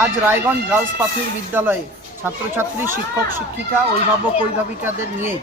আজ রায়গঞ্জ গার্লস প্রাথমিক বিদ্যালয়ে ছাত্রছাত্রী, শিক্ষক শিক্ষিকা, অভিভাবক অভিভাবিকাদের নিয়ে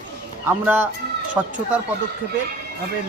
আমরা স্বচ্ছতার পদক্ষেপে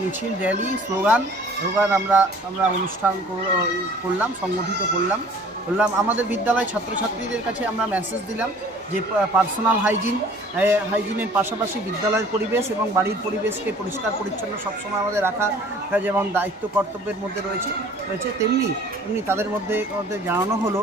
মিছিল, র্যালি, স্লোগান আমরা অনুষ্ঠান করলাম, সংগঠিত করলাম। আমাদের বিদ্যালয় ছাত্রছাত্রীদের কাছে আমরা মেসেজ দিলাম যে পার্সোনাল হাইজিনের পাশাপাশি বিদ্যালয়ের পরিবেশ এবং বাড়ির পরিবেশকে পরিষ্কার পরিচ্ছন্ন সবসময় আমাদের রাখা যেমন দায়িত্ব কর্তব্যের মধ্যে রয়েছে তেমনি তাদের মধ্যে জানানো হলো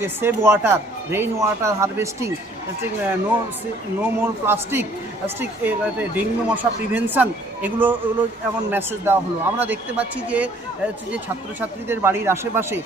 যে save water, rain water harvesting, no more plastic, dengue মশা প্রিভেনশন, এগুলো এমন মেসেজ দেওয়া হলো। আমরা দেখতে পাচ্ছি যে ছাত্রছাত্রীদের বাড়ির আশেপাশে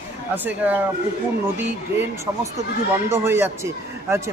পুকুর, নদী, ড্রেন সমস্ত কিছু বন্ধ হয়ে যাচ্ছে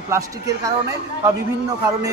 প্লাস্টিকের কারণে বা বিভিন্ন কারণে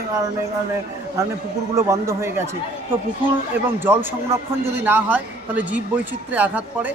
পুকুরগুলো বন্ধ হয়ে গেছে। তো পুকুর এবং জল সংরক্ষণ যদি না হয় তাহলে জীব বৈচিত্র্যে আঘাত পড়ে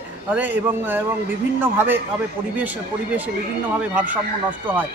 এবং বিভিন্নভাবে পরিবেশে বিভিন্নভাবে ভারসাম্য নষ্ট হয়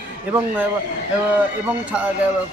এবং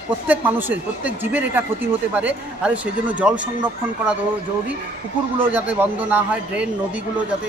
প্রত্যেক জীবের এটা ক্ষতি হতে পারে। আর সেজন্য জল সংরক্ষণ করা জরুরি। পুকুরগুলো যাতে বন্ধ না হয়, ড্রেন, নদীগুলো যাতে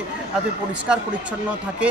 পরিষ্কার পরিচ্ছন্ন থাকে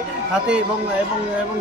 এবং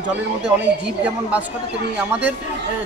জলের মধ্যে অনেক জীব যেমন বাস করে, তেমনি আমাদের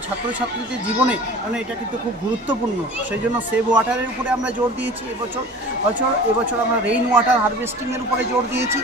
ছাত্রছাত্রীদের জীবনে এটা কিন্তু খুব গুরুত্বপূর্ণ। সেই জন্য সেভ ওয়াটারের উপরে আমরা জোর দিয়েছি এবছর আমরা রেইন ওয়াটার হারভেস্টিংয়ের উপরে জোর দিয়েছি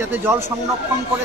যাতে জল সংরক্ষণ করে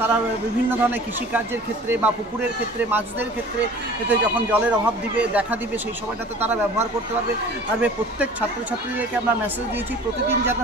তারা বিভিন্ন ধরনের কৃষিকার্যের ক্ষেত্রে বা পুকুরের ক্ষেত্রে, মাছদের ক্ষেত্রে এতে যখন জলের অভাব দেখা দিবে সেই সময়টাতে তারা ব্যবহার করতে পারবে। প্রত্যেক ছাত্রছাত্রীদেরকে আমরা মেসেজ দিয়েছি প্রতিদিন যেন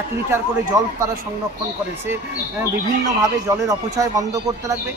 1 লিটার করে জল তারা সংরক্ষণ করে। বিভিন্নভাবে জলের অপচয় বন্ধ করতে লাগবে।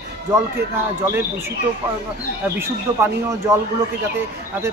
জলের বিশুদ্ধ পানীয় জলগুলোকে যাতে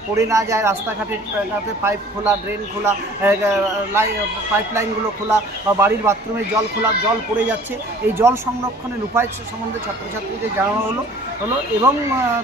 পড়ে না যায়, রাস্তাঘাটের পাইপ খোলা, ড্রেন খোলা, পাইপলাইনগুলো খোলা বা বাড়ির বাথরুমের জল পড়ে যাচ্ছে। এই জল সংরক্ষণের উপায় সম্বন্ধে ছাত্রছাত্রীদের জানানো হলো এবং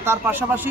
তার পাশাপাশি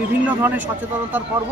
বিভিন্ন ধরনের সচেতনতার পর্ব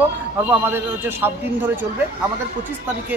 আমাদের 7 দিন ধরে চলবে। আমাদের 25 তারিখে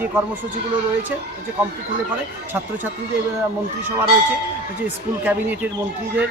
যে কর্মসূচিগুলো রয়েছে কমপ্লিট হলে পরে ছাত্রছাত্রীদের মন্ত্রিসভা রয়েছে স্কুল ক্যাবিনেটের মন্ত্রীদের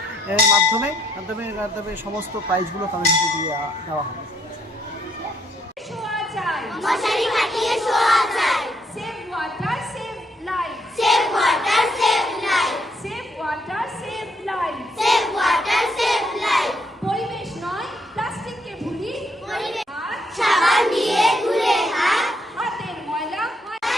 মাধ্যমে সমস্ত প্রাইজগুলো তাদের হাতে দিয়ে দেওয়া হবে।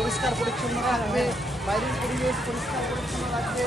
পরিষ্কার পরিচ্ছন্ন রাখবে, বাইরের পরিবেশ পরিষ্কার পরিচ্ছন্ন রাখবে,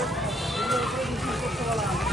এগুলোর উপরে মিছিল করতে বলা হবে।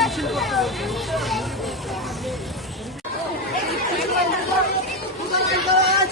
মিছিল করতে বলছে।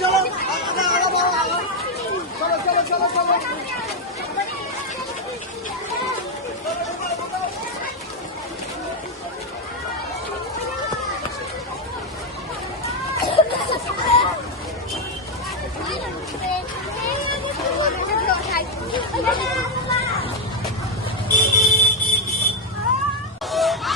চলো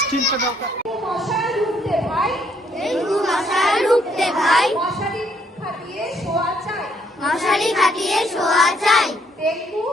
স্টিলটা দরকার। মশা রুখতে ভাই, ডেঙ্গু মশা রুখতে ভাই, মশারি খাটিয়ে শোয়া চাই। মশারি খাটিয়ে শোয়া চাই। ডেঙ্গু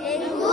ডেঙ্গু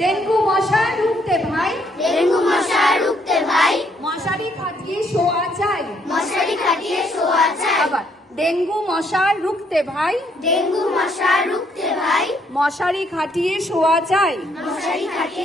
ডেঙ্গু মশা রুখতে ভাই, ডেঙ্গু মশা রুখতে ভাই, মশারি খাটিয়ে শোয়া চাই। মশারি খাটিয়ে শোয়া চাই। আবার ডেঙ্গু মশা রুখতে ভাই, ডেঙ্গু মশা রুখতে ভাই, মশারি খাটিয়ে শোয়া চাই। মশারি খাটিয়ে